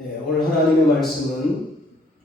오늘 하나님의 말씀은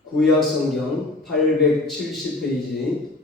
구약 성경 870페이지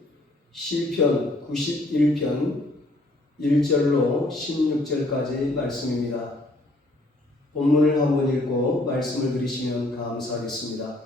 시편 91편 1절로 16절까지 말씀입니다. 본문을 한번 읽고 말씀을 들으시면 감사하겠습니다.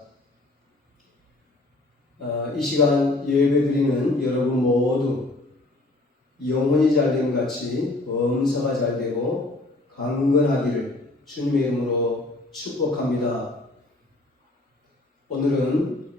이 시간 예배드리는 여러분 모두 영혼이 잘됨 같이 범사가 잘되고 강건하기를 주님의 이름으로 축복합니다. 오늘은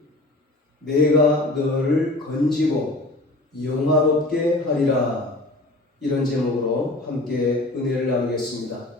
내가 너를 건지고 영화롭게 하리라, 이런 제목으로 함께 은혜를 나누겠습니다.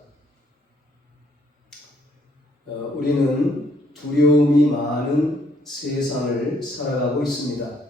우리는 두려움이 많은 세상을 살아가고 있습니다.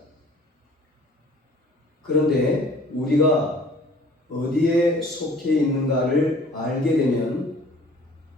그런데 우리가 어디에 속해 있는가를 알게 되면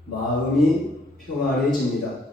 마음이 평안해집니다.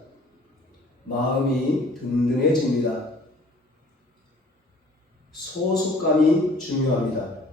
마음이 든든해집니다. 소속감이 중요합니다.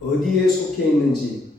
어디에 속해 있는지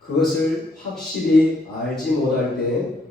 그것을 확실히 알지 못할 때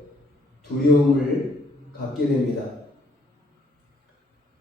두려움을 갖게 됩니다.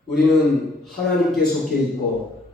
우리는 하나님께 속해 있고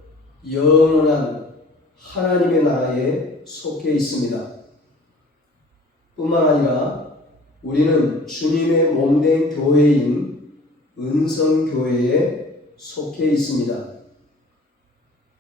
영원한 하나님의 나라에 속해 있습니다. 뿐만 아니라 우리는 주님의 몸된 교회인 은성교회에 속해 있습니다.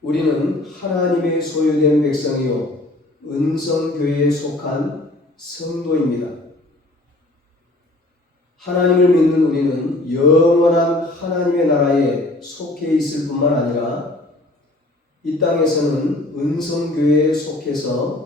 우리는 하나님의 소유된 백성이요 은성교회에 속한 성도입니다. 하나님을 믿는 우리는 영원한 하나님의 나라에 속해 있을 뿐만 아니라 이 땅에서는 은성교회에 속해서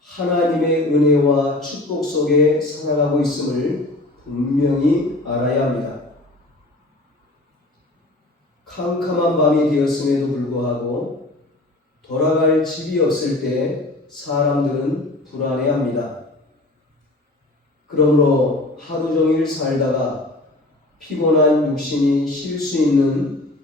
하나님의 은혜와 축복 속에 살아가고 있음을 분명히 알아야 합니다. 캄캄한 밤이 되었음에도 불구하고 돌아갈 집이 없을 때 사람들은 불안해합니다. 그러므로 하루 종일 살다가 피곤한 육신이 쉴 수 있는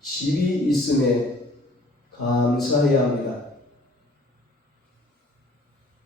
집이 있음에 감사해야 합니다.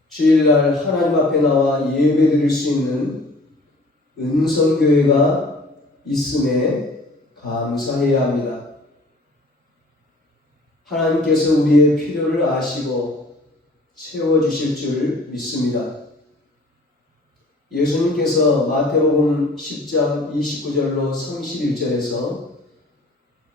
주일날 하나님 앞에 나와 예배드릴 수 있는 은성교회가 있음에 감사해야 합니다. 하나님께서 우리의 필요를 아시고 채워주실 줄 믿습니다. 예수님께서 마태복음 10장 29절로 31절에서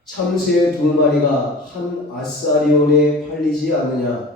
참새 2마리가 한 아사리온에 팔리지 않느냐,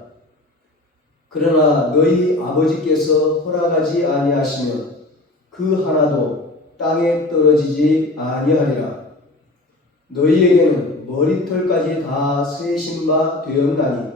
그러나 너희 아버지께서 허락하지 아니하시면 그 하나도 땅에 떨어지지 아니하리라. 너희에게는 머리털까지 다 세신 바 되었나니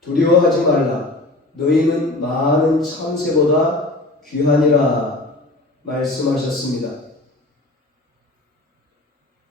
두려워하지 말라. 너희는 많은 참새보다 귀하니라 말씀하셨습니다.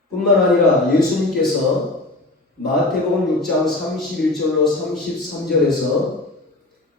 뿐만 아니라 예수님께서 마태복음 6장 31절로 33절에서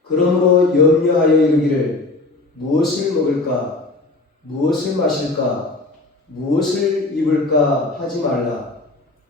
그러므로 염려하여 이르기를 무엇을 먹을까, 무엇을 마실까, 무엇을 입을까 하지 말라.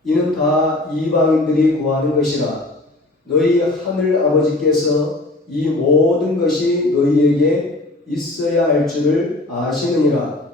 이는 다 이방인들이 구하는 것이라. 너희 하늘 아버지께서 이 모든 것이 너희에게 있어야 할 줄을 아시느니라.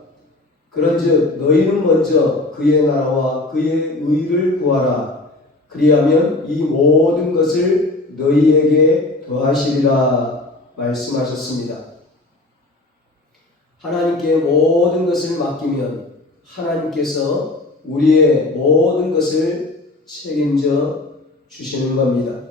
그런즉 너희는 먼저 그의 나라와 그의 의를 구하라. 그리하면 이 모든 것을 너희에게 더하시리라 말씀하셨습니다. 하나님께 모든 것을 맡기면 하나님께서 우리의 모든 것을 책임져 주시는 겁니다.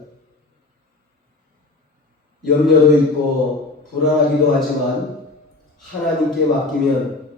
염려도 있고 불안하기도 하지만 하나님께 맡기면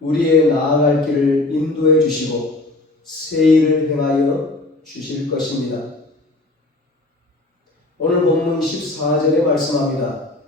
우리의 나아갈 길을 인도해 주시고 새 일을 행하여 주실 것입니다. 오늘 본문 14절에 말씀합니다.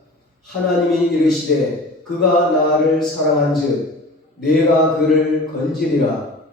하나님이 이르시되 그가 나를 사랑한즉 내가 그를 건지리라.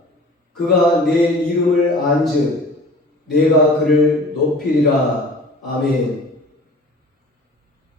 그가 내 이름을 안즉 내가 그를 높이리라. 아멘.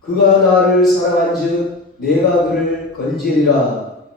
그가 나를 사랑한즉 내가 그를 건지리라.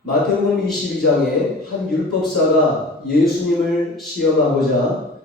마태복음 22장에 한 율법사가 예수님을 시험하고자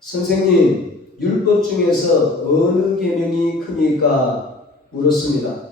선생님, 율법 중에서 어느 계명이 크니까 물었습니다.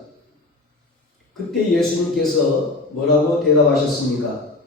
그때 예수님께서 뭐라고 대답하셨습니까?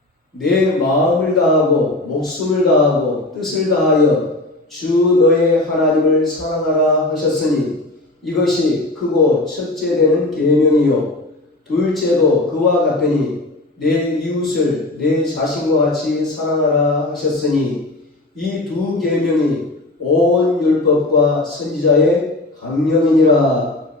내 마음을 다하고 목숨을 다하고 뜻을 다하여 주 너의 하나님을 사랑하라 하셨으니 이것이 크고 첫째 되는 계명이요 둘째도 그와 같으니 내 이웃을 내 자신과 같이 사랑하라 하셨으니 이 두 계명이 온 율법과 선지자의 강령이니라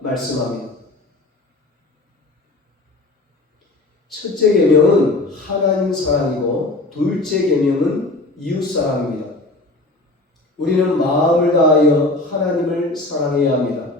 말씀합니다. 첫째 계명은 하나님 사랑이고 둘째 계명은 이웃 사랑입니다. 우리는 마음을 다하여 하나님을 사랑해야 합니다.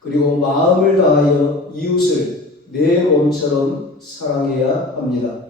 그리고 마음을 다하여 이웃을 내 몸처럼 사랑해야 합니다.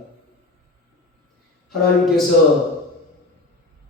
하나님께서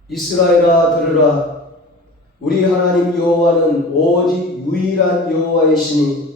이스라엘아 들으라 우리 하나님 여호와는 오직 유일한 여호와이시니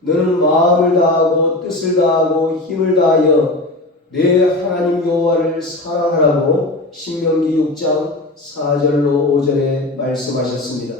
너는 마음을 다하고 뜻을 다하고 힘을 다하여 내 하나님 여호와를 사랑하라고 신명기 6장 4절로 5절에 말씀하셨습니다.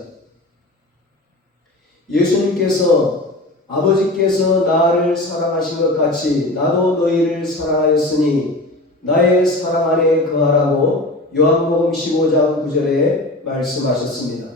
예수님께서 아버지께서 나를 사랑하신 것 같이 나도 너희를 사랑하였으니 나의 사랑 안에 거하라고 요한복음 15장 9절에 말씀하셨습니다.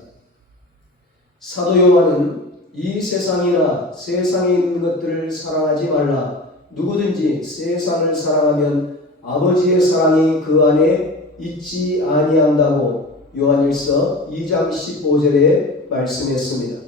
사도 요한은 이 세상이나 세상에 있는 것들을 사랑하지 말라. 누구든지 세상을 사랑하면 아버지의 사랑이 그 안에 있지 아니한다고 요한일서 2장 15절에 말씀했습니다.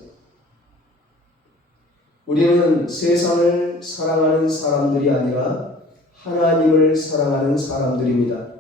우리는 세상을 사랑하는 사람들이 아니라 하나님을 사랑하는 사람들입니다.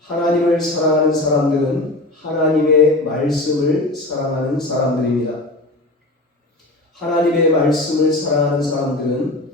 하나님을 사랑하는 사람들은 하나님의 말씀을 사랑하는 사람들입니다. 하나님의 말씀을 사랑하는 사람들은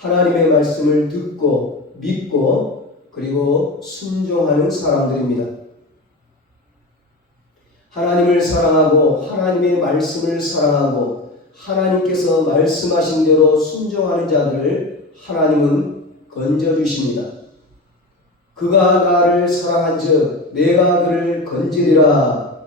하나님의 말씀을 듣고 믿고 그리고 순종하는 사람들입니다. 하나님을 사랑하고 하나님의 말씀을 사랑하고 하나님께서 말씀하신 대로 순종하는 자들을 하나님은 건져주십니다. 그가 나를 사랑한즉 내가 그를 건지리라.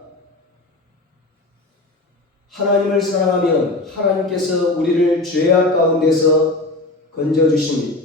하나님을 사랑하면 하나님께서 우리를 죄악 가운데서 건져주십니다.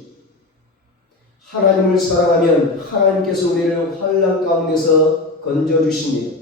하나님을 사랑하면 하나님께서 우리를 환난 가운데서 건져주십니다.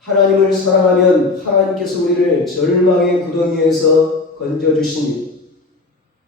하나님을 사랑하면 하나님께서 우리를 절망의 구덩이에서 건져주십니다.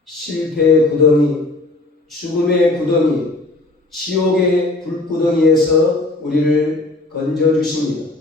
실패의 구덩이, 죽음의 구덩이, 지옥의 불구덩이에서 우리를 건져주십니다.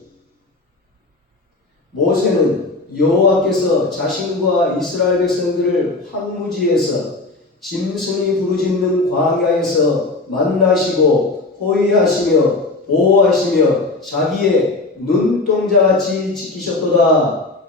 모세는 여호와께서 자신과 이스라엘 백성들을 황무지에서 짐승이 부르짖는 광야에서 만나시고 호위하시며 보호하시며 자기의 눈동자같이 지키셨도다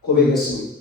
고백했습니다.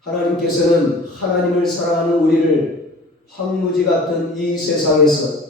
하나님께서는 하나님을 사랑하는 우리를 황무지 같은 이 세상에서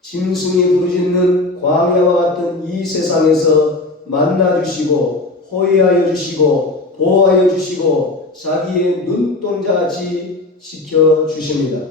짐승이 부르짖는 광야와 같은 이 세상에서 만나주시고 호위하여 주시고 보호하여 주시고 자기의 눈동자같이 지켜주십니다.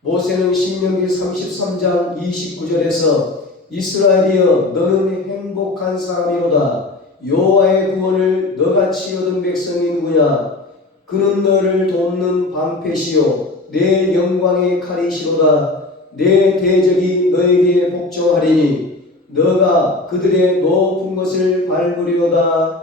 모세는 신명기 33장 29절에서 이스라엘이여 너는 행복한 사람이로다. 여호와의 구원을 너같이 얻은 백성이 누구냐. 그는 너를 돕는 방패시요 내 영광의 칼이시로다. 내 대적이 너에게 복종하리니 너가 그들의 높은 것을 밟으리로다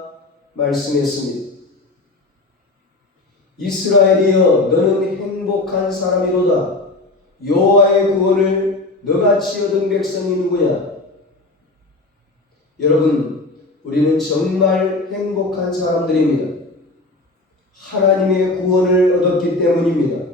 말씀했습니다. 이스라엘이여 너는 행복한 사람이로다. 여호와의 구원을 너같이 얻은 백성이 누구냐. 여러분, 우리는 정말 행복한 사람들입니다. 하나님의 구원을 얻었기 때문입니다.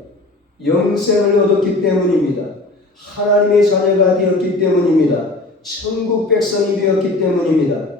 영생을 얻었기 때문입니다. 하나님의 자녀가 되었기 때문입니다. 천국 백성이 되었기 때문입니다.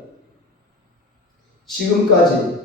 지금까지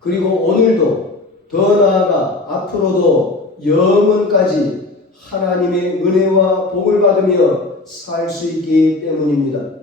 그리고 오늘도 더 나아가 앞으로도 영원까지 하나님의 은혜와 복을 받으며 살 수 있기 때문입니다.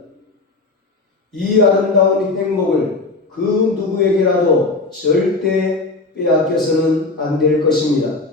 이 아름다운 행복을 그 누구에게라도 절대 빼앗겨서는 안 될 것입니다.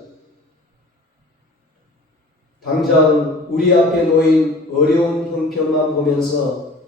당장 우리 앞에 놓인 어려운 형편만 보면서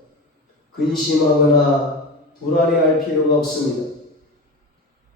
근심하거나 불안해할 필요가 없습니다.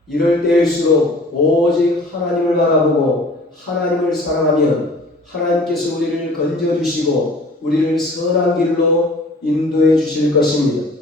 이럴 때일수록 오직 하나님을 바라보고 하나님을 사랑하면 하나님께서 우리를 건져주시고 우리를 선한 길로 인도해 주실 것입니다.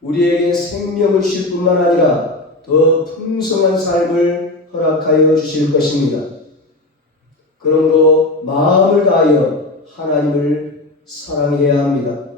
우리에게 생명을 주실 뿐만 아니라 더 풍성한 삶을 허락하여 주실 것입니다. 그러므로 마음을 다하여 하나님을 사랑해야 합니다.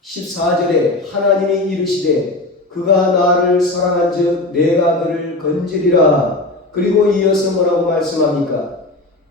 14절에 하나님이 이르시되 그가 나를 사랑한즉 내가 그를 건지리라. 그리고 이어서 뭐라고 말씀합니까?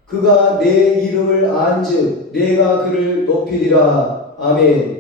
그가 내 이름을 안즉 내가 그를 높이리라. 아멘.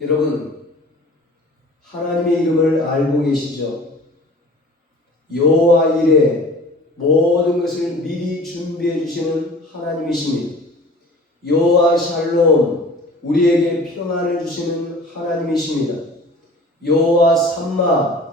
여러분, 하나님의 이름을 알고 계시죠? 여호와 이레, 모든 것을 미리 준비해 주시는 하나님이십니다. 여호와 샬롬, 우리에게 평안을 주시는 하나님이십니다. 여호와 삼마,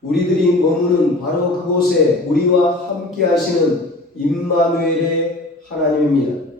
우리들이 머무는 바로 그곳에 우리와 함께 하시는 임마누엘의 하나님입니다.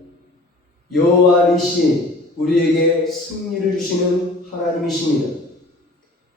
여호와 니시, 우리에게 승리를 주시는 하나님이십니다.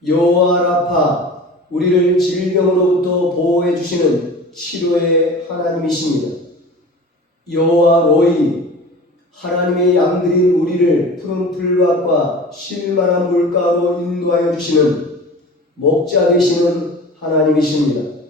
여호와 라파, 우리를 질병으로부터 보호해 주시는 치료의 하나님이십니다. 여호와 로이, 하나님의 양들인 우리를 푸른 풀밭과 쉴만한 물가로 인도하여 주시는 목자 되시는 하나님이십니다.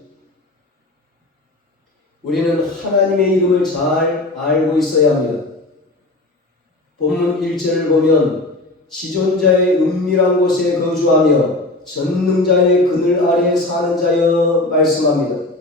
우리는 하나님의 이름을 잘 알고 있어야 합니다. 본문 1절을 보면 지존자의 은밀한 곳에 거주하며 전능자의 그늘 아래에 사는 자여 말씀합니다.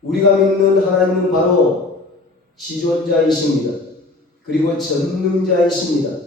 우리가 믿는 하나님은 바로 지존자이십니다. 그리고 전능자이십니다.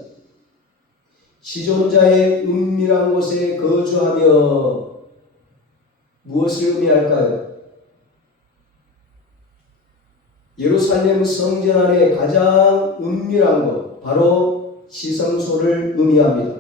지존자의 은밀한 곳에 거주하며 무엇을 의미할까요? 예루살렘 성전 안에 가장 은밀한 곳, 바로 지성소를 의미합니다.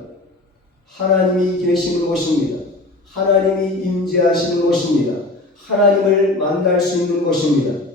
하나님이 계시는 곳입니다. 하나님이 임재하시는 곳입니다. 하나님을 만날 수 있는 곳입니다.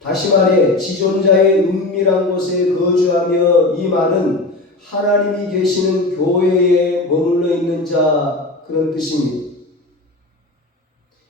다시 말해 지존자의 은밀한 곳에 거주하며, 이 말은 하나님이 계시는 교회에 머물러 있는 자, 그런 뜻입니다.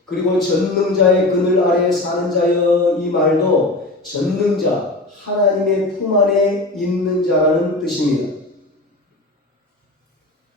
그리고 전능자의 그늘 아래 사는 자여, 이 말도 전능자, 하나님의 품 안에 있는 자라는 뜻입니다.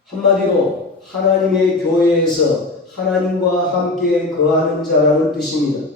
한마디로 하나님의 교회에서 하나님과 함께 거하는 자라는 뜻입니다.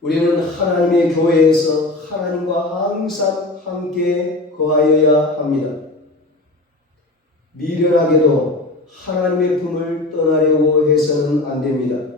우리는 하나님의 교회에서 하나님과 항상 함께 거하여야 합니다. 미련하게도 하나님의 품을 떠나려고 해서는 안 됩니다.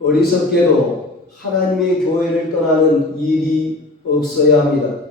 어리석게도 하나님의 교회를 떠나는 일이 없어야 합니다.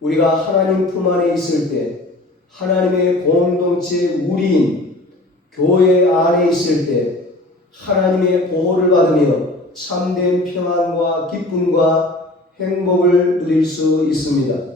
우리가 하나님 품 안에 있을 때, 하나님의 공동체 우리인 교회 안에 있을 때 하나님의 보호를 받으며 참된 평안과 기쁨과 행복을 누릴 수 있습니다.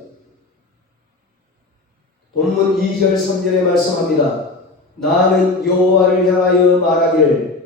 본문 2절 3절에 말씀합니다. 나는 여호와를 향하여 말하기를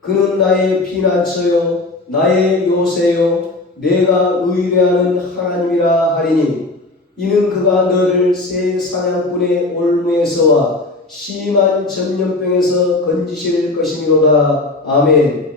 그는 나의 피난처요 나의 요새요 내가 의뢰하는 하나님이라 하리니 이는 그가 너를 새 사냥꾼의 올무에서와 심한 전염병에서 건지실 것이미로다. 아멘.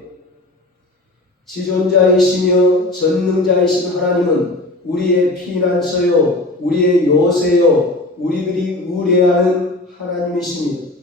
지존자이시며 전능자이신 하나님은 우리의 피난처요 우리의 요새요 우리들이 의뢰하는 하나님이십니다.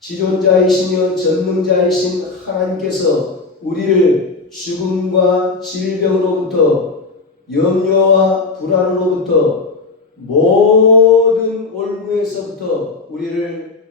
지존자이시며 전능자이신 하나님께서 우리를 죽음과 질병으로부터, 염려와 불안으로부터, 모든 올무에서부터 우리를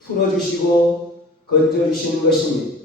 풀어주시고 건져주시는 것입니다.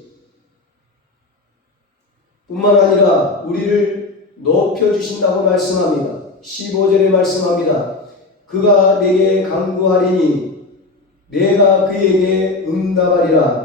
뿐만 아니라 우리를 높여주신다고 말씀합니다. 15절에 말씀합니다. 그가 내게 간구하리니 내가 그에게 응답하리라.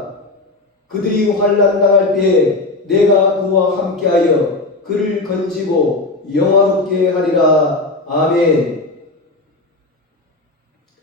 그들이 환난 당할 때 내가 그와 함께하여 그를 건지고 영화롭게 하리라. 아멘.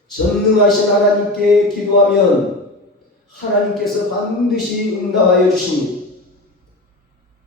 전능하신 하나님께 기도하면 하나님께서 반드시 응답하여 주십니다.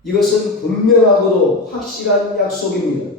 이것은 분명하고도 확실한 약속입니다.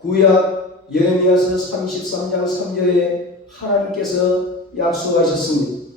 구약 예레미야서 33장 3절에 하나님께서 약속하셨습니다.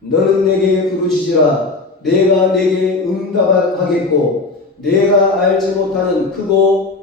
너는 내게 부르짖으라. 내가 내게 응답하겠고 내가 알지 못하는 크고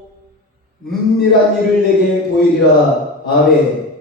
은밀한 일을 내게 보이리라. 아멘.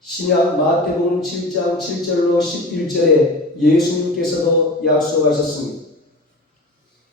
신약 마태복음 7장 7절로 11절에 예수님께서도 약속하셨습니다.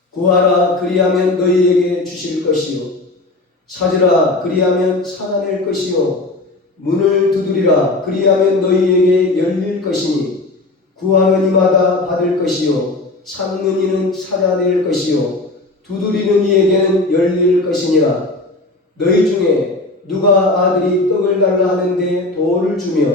구하라 그리하면 너희에게 주실 것이요 찾으라 그리하면 찾아낼 것이요 문을 두드리라 그리하면 너희에게 열릴 것이니 구하는 이마다 받을 것이요 찾는 이는 찾아낼 것이요 두드리는 이에게는 열릴 것이니라. 너희 중에 누가 아들이 떡을 달라 하는데 돌을 주며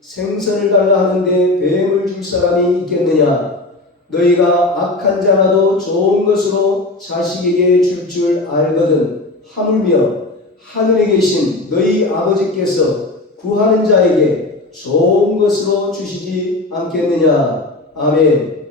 생선을 달라 하는데 뱀을 줄 사람이 있겠느냐? 너희가 악한 자라도 좋은 것으로 자식에게 줄 알거든. 하물며 하늘에 계신 너희 아버지께서 구하는 자에게 좋은 것으로 주시지 않겠느냐. 아멘.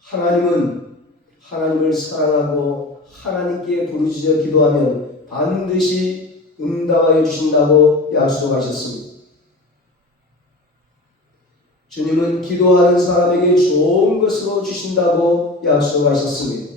하나님은 하나님을 사랑하고 하나님께 부르짖어 기도하면 반드시 응답하여 주신다고 약속하셨습니다. 주님은 기도하는 사람에게 좋은 것으로 주신다고 약속하셨습니다.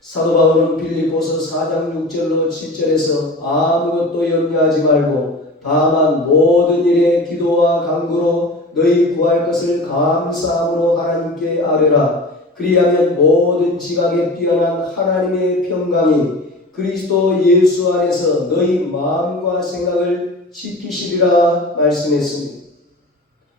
사도 바울은 빌립보서 4장 6절로 7절에서 아무것도 염려하지 말고 다만 모든 일에 기도와 간구로 너희 구할 것을 감사함으로 하나님께 아뢰라. 그리하면 모든 지각에 뛰어난 하나님의 평강이 그리스도 예수 안에서 너희 마음과 생각을 지키시리라 말씀했습니다.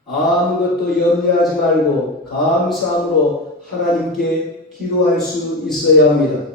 아무것도 염려하지 말고 감사함으로 하나님께 기도할 수 있어야 합니다.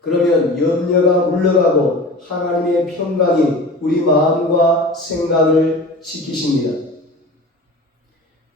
그러면 염려가 물러가고 하나님의 평강이 우리 마음과 생각을 지키십니다.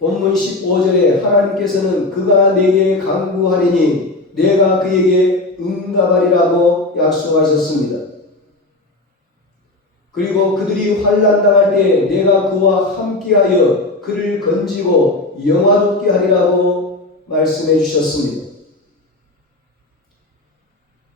본문 15절에 하나님께서는 그가 내게 간구하리니 내가 그에게 응답하리라고 약속하셨습니다. 그리고 그들이 환난 당할 때 내가 그와 함께하여 그를 건지고 영화롭게 하리라고 말씀해 주셨습니다.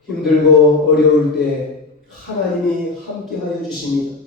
힘들고 어려울 때 하나님이 함께하여 주십니다.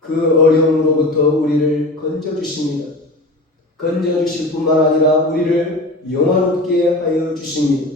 그 어려움으로부터 우리를 건져주십니다. 건져주실 뿐만 아니라 우리를 영화롭게 하여 주십니다.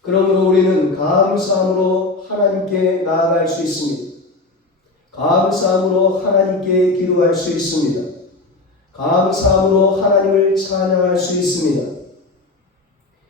그러므로 우리는 감사함으로 하나님께 나아갈 수 있습니다. 감사함으로 하나님께 기도할 수 있습니다. 감사함으로 하나님을 찬양할 수 있습니다.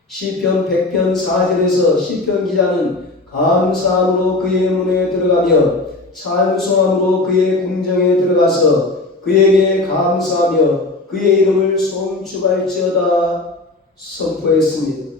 시편 100편 4절에서 시편 기자는 감사함으로 그의 문에 들어가며 찬송함으로 그의 궁정에 들어가서 그에게 감사하며 그의 이름을 송축할지어다 선포했습니다.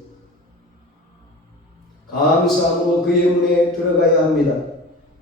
감사함으로 그의 문에 들어가야 합니다.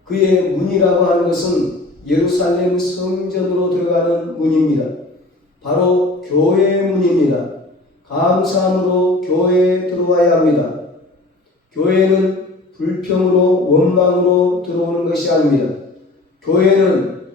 그의 문이라고 하는 것은 예루살렘 성전으로 들어가는 문입니다. 바로 교회의 문입니다. 감사함으로 교회에 들어와야 합니다. 교회는 불평으로 원망으로 들어오는 것이 아닙니다. 교회는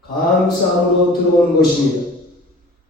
감사함으로 들어오는 것입니다.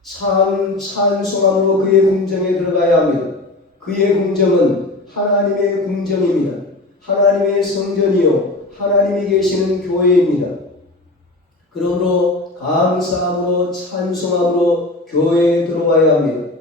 찬송함으로 그의 궁정에 들어가야 합니다. 그의 궁정은 하나님의 궁정입니다. 하나님의 성전이요 하나님이 계시는 교회입니다. 그러므로 감사함으로 찬송함으로 교회에 들어와야 합니다.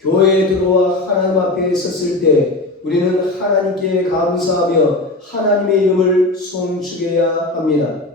교회에 들어와 하나님 앞에 섰을 때 우리는 하나님께 감사하며 하나님의 이름을 송축해야 합니다.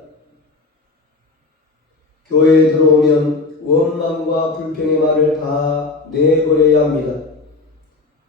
교회에 들어오면 원망과 불평의 말을 다 내버려야 합니다.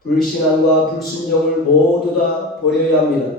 불신앙과 불순종을 모두 다 버려야 합니다.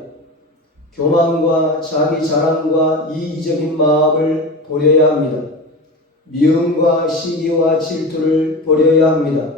교만과 자기 자랑과 이기적인 마음을 버려야 합니다. 미움과 시기와 질투를 버려야 합니다.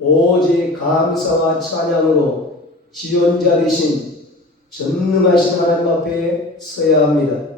오직 감사와 찬양으로 지존자 되신 전능하신 하나님 앞에 서야 합니다.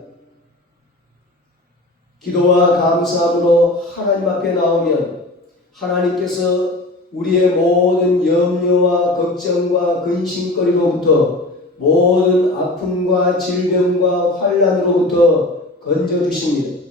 기도와 감사함으로 하나님 앞에 나오면 하나님께서 우리의 모든 염려와 걱정과 근심거리로부터 모든 아픔과 질병과 환난으로부터 건져주십니다.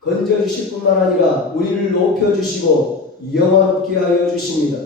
건져주실 뿐만 아니라 우리를 높여주시고 영화롭게 하여 주십니다.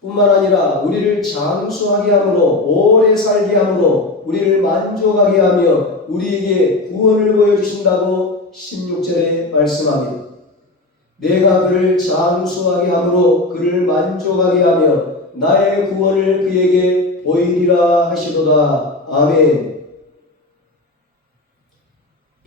뿐만 아니라 우리를 장수하게 함으로 오래 살게 함으로 우리를 만족하게 하며 우리에게 구원을 보여주신다고 16절에 말씀합니다. 내가 그를 장수하게 함으로 그를 만족하게 하며 나의 구원을 그에게 보이리라 하시도다. 아멘.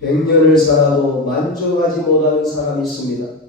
100년을 살아도 만족하지 못하는 사람이 있습니다.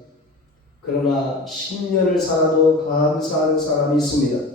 그러나 10년을 살아도 감사하는 사람이 있습니다.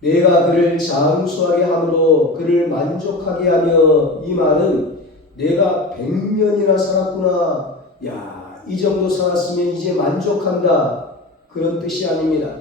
내가 그를 장수하게 함으로 그를 만족하게 하며, 이 말은 내가 100년이나 살았구나, 야, 이 정도 살았으면 이제 만족한다, 그런 뜻이 아닙니다.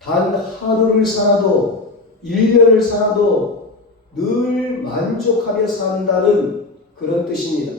단 하루를 살아도 1년을 살아도 늘 만족하며 산다는 그런 뜻입니다.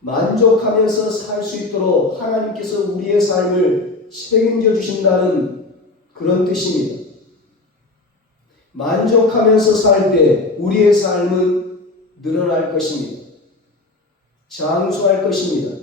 만족하면서 살 수 있도록 하나님께서 우리의 삶을 책임져 주신다는 그런 뜻입니다. 만족하면서 살 때 우리의 삶은 늘어날 것입니다. 장수할 것입니다.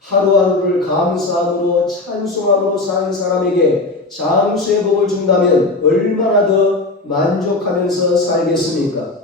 하루하루를 감사함으로 찬송함으로 사는 사람에게 장수의 복을 준다면 얼마나 더 만족하면서 살겠습니까?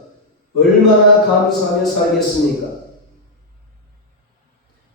얼마나 감사하며 살겠습니까?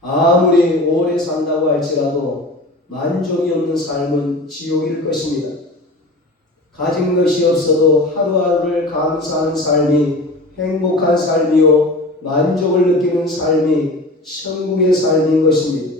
아무리 오래 산다고 할지라도 만족이 없는 삶은 지옥일 것입니다. 가진 것이 없어도 하루하루를 감사하는 삶이 행복한 삶이요 만족을 느끼는 삶이 천국의 삶인 것입니다.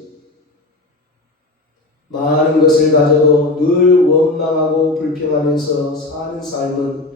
많은 것을 가져도 늘 원망하고 불평하면서 사는 삶은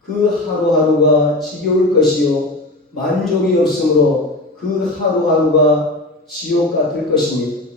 그 하루하루가 지겨울 것이요 만족이 없으므로 그 하루하루가 지옥 같을 것입니다.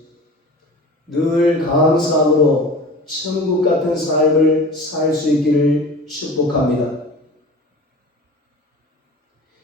늘 감사함으로 천국 같은 삶을 살 수 있기를 축복합니다.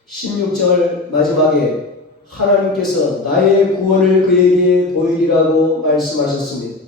16절 마지막에 하나님께서 나의 구원을 그에게 보이리라고 말씀하셨습니다.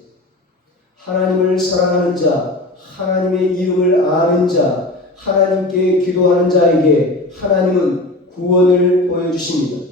하나님을 사랑하는 자, 하나님의 이름을 아는 자, 하나님께 기도하는 자에게 하나님은 구원을 보여주십니다.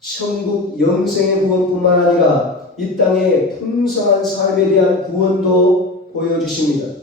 천국 영생의 구원뿐만 아니라 이 땅의 풍성한 삶에 대한 구원도 보여주십니다.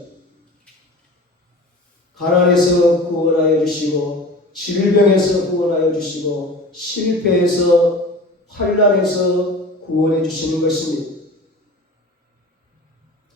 가난에서 구원하여 주시고, 질병에서 구원하여 주시고, 실패에서 환난에서 구원해 주시는 것입니다.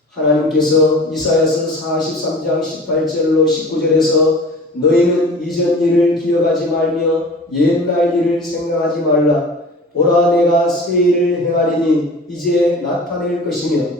하나님께서 이사야서 43장 18절로 19절에서 너희는 이전 일을 기억하지 말며 옛날 일을 생각하지 말라. 보라, 내가 새 일을 행하리니 이제 나타낼 것이라.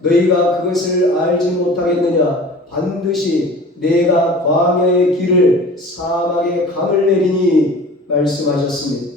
너희가 그것을 알지 못하겠느냐? 반드시 내가 광야의 길을 사막에 강을 내리니 말씀하셨습니다.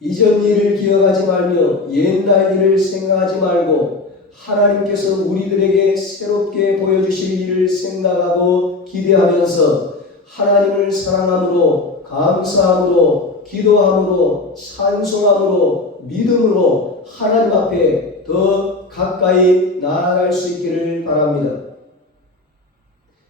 이전 일을 기억하지 말며 옛날 일을 생각하지 말고 하나님께서 우리들에게 새롭게 보여주실 일을 생각하고 기대하면서 하나님을 사랑함으로, 감사함으로, 기도함으로, 찬송함으로, 믿음으로 하나님 앞에 더 가까이 나아갈 수 있기를 바랍니다.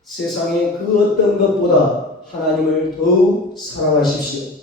세상의 그 어떤 것보다 하나님을 더욱 사랑하십시오.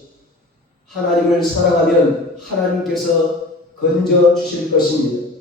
하나님을 사랑하면 하나님께서 건져 주실 것입니다.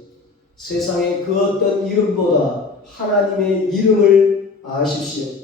세상의 그 어떤 이름보다 하나님의 이름을 아십시오.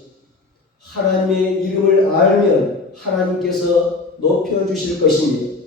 하나님의 이름을 알면 하나님께서 높여주실 것입니다.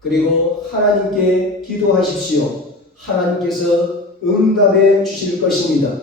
그리고 하나님께 기도하십시오. 하나님께서 응답해 주실 것입니다.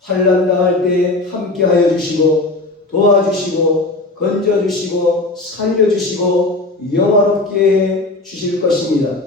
환난 당할 때 함께하여 주시고 도와주시고 건져주시고 살려주시고 영화롭게 해 주실 것입니다.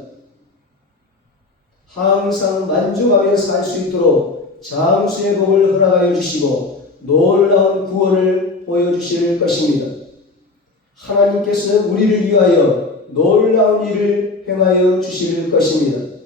항상 만족하며 살 수 있도록 장수의 복을 허락하여 주시고 놀라운 구원을 보여주실 것입니다. 하나님께서 우리를 위하여 놀라운 일을 행하여 주실 것입니다.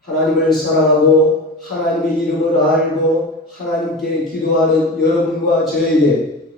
하나님을 사랑하고 하나님의 이름을 알고 하나님께 기도하는 여러분과 저에게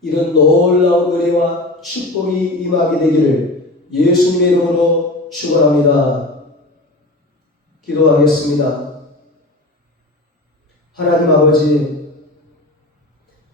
이런 놀라운 은혜와 축복이 임하게 되기를 예수님의 이름으로 축원합니다. 기도하겠습니다. 하나님 아버지,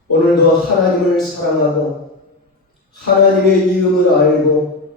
오늘도 하나님을 사랑하고 하나님의 이름을 알고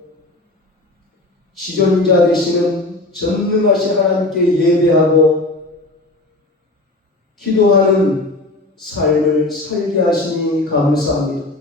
지존자 되시는 전능하신 하나님께 예배하고 기도하는 삶을 살게 하시니 감사합니다.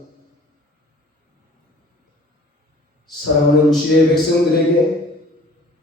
사랑하는 주의 백성들에게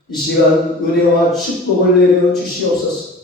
이 시간 은혜와 축복을 내려 주시옵소서.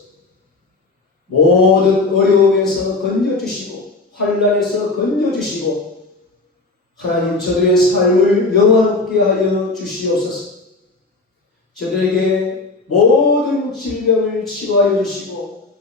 모든 어려움에서 건져주시고 환난에서 건져주시고 하나님 저들의 삶을 영화롭게 하여 주시옵소서. 저들에게 모든 질병을 치료하여 주시고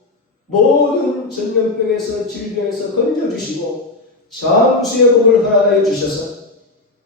모든 전염병에서 질병에서 건져주시고 장수의 복을 허락하여 주셔서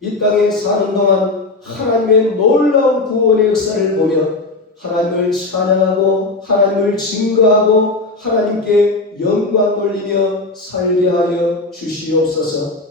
이 땅에 사는 동안 하나님의 놀라운 구원의 역사를 보며 하나님을 찬양하고 하나님을 증거하고 하나님께 영광 돌리며 살게 하여 주시옵소서.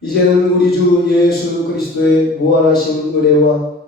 이제는 우리 주 예수 그리스도의 무한하신 은혜와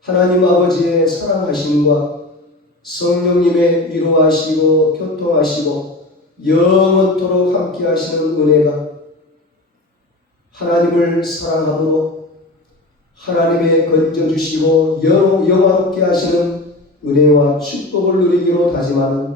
하나님 아버지의 사랑하심과 성령님의 위로하시고 교통하시고 영원토록 함께 하시는 은혜가 하나님을 사랑함으로 하나님의 건져주시고 영화롭게 하시는 은혜와 축복을 누리기로 다짐하는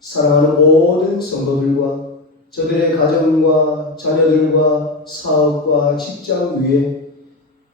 사랑하는 모든 성도들과 저들의 가정과 자녀들과 사업과 직장 위에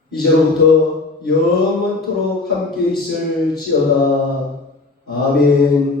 이제로부터 영원토록 함께 있을지어다. 아멘.